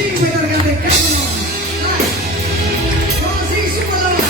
5 largate, cavolo! Dai! Così, su allora!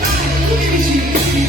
Dai, 15, 15.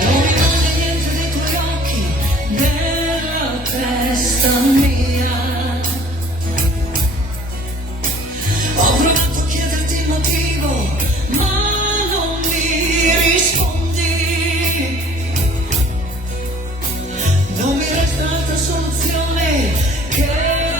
Non rimane niente dei tuoi occhi, nella testa mia. Ho provato a chiederti il motivo, ma non mi rispondi. Non mi resta altra soluzione che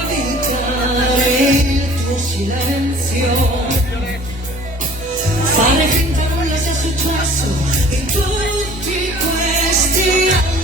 evitare il tuo silenzio. Fare finta nulla sia successo in tutti questi anni.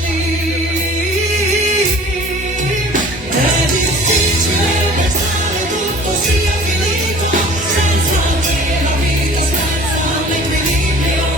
È difficile pensare tutto sia finito, senza te la vita spezza l'equilibrio.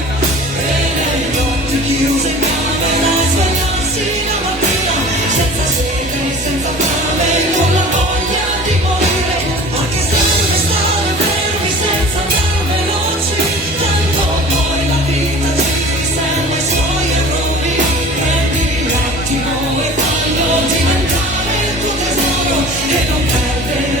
E negli occhi chiusi in camera svegliarsi la mattina, senza sete, senza fame, con la voglia di morire. Anche serve stare fermi senza andare veloci, tanto poi la vita ci riserva i suoi errori. Prendi l'attimo e fallo diventare il tuo tesoro, e non perdere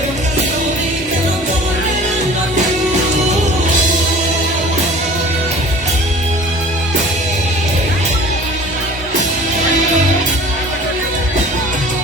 occasioni che non torneranno più.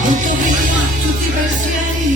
Butto via tutti i pensieri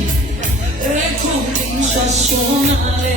e comincio a suonare.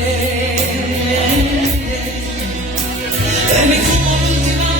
E mi fumo l'ultima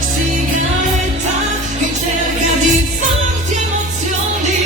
sigaretta in cerca di forti emozioni.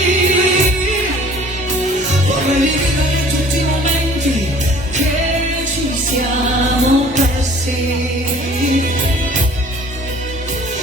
Vorrei rivivere tutti i momenti che ci siamo persi.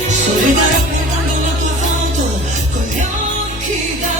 Sorriderò guardando la tua foto con gli occhi da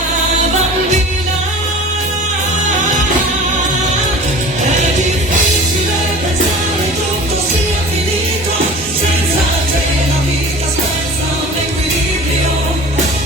bambina. È difficile pensare tutto sia finito, senza te la vita spezza l'equilibrio.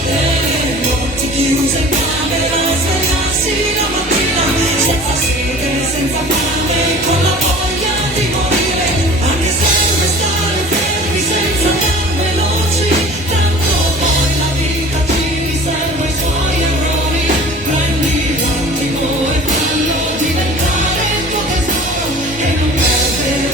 E le notti chiuse in camera a svegliarsi la mattina, senza sete, senza fame, con la voglia di morire. Anche serve stare fermi senza andare veloci, tanto poi la vita ci riserva i suoi errori. Prendi l'attimo e fallo diventare il tuo tesoro, e non perdere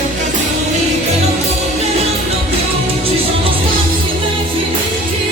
occasioni che non torneranno più. Ci sono spazi infiniti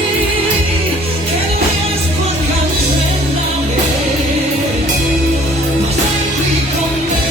che non riesco a cancellare, ma sei qui con me,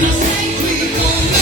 ma sei qui con me.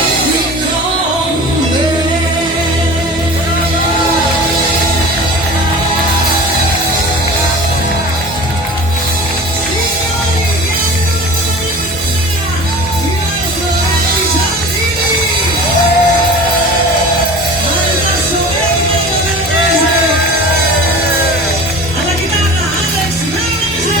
Alla chitarra Alex Manese,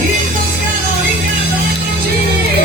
il toscano Riccardo Antoncini,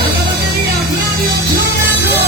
alla batteria Flavio Giordano,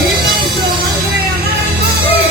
il maestro Andrea Marangoni,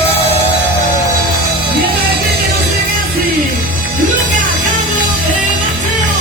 gli aperitivi ai nostri ragazzi Luca, Carlo e Matteo.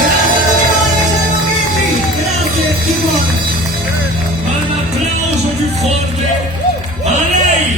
Grazie a tutti voi che siete iscritti, grazie di cuore. Ma un applauso più forte a lei,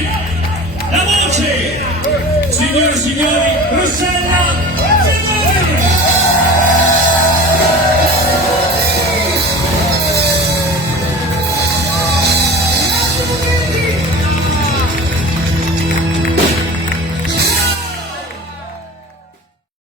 la voce, signore e signori, Rossella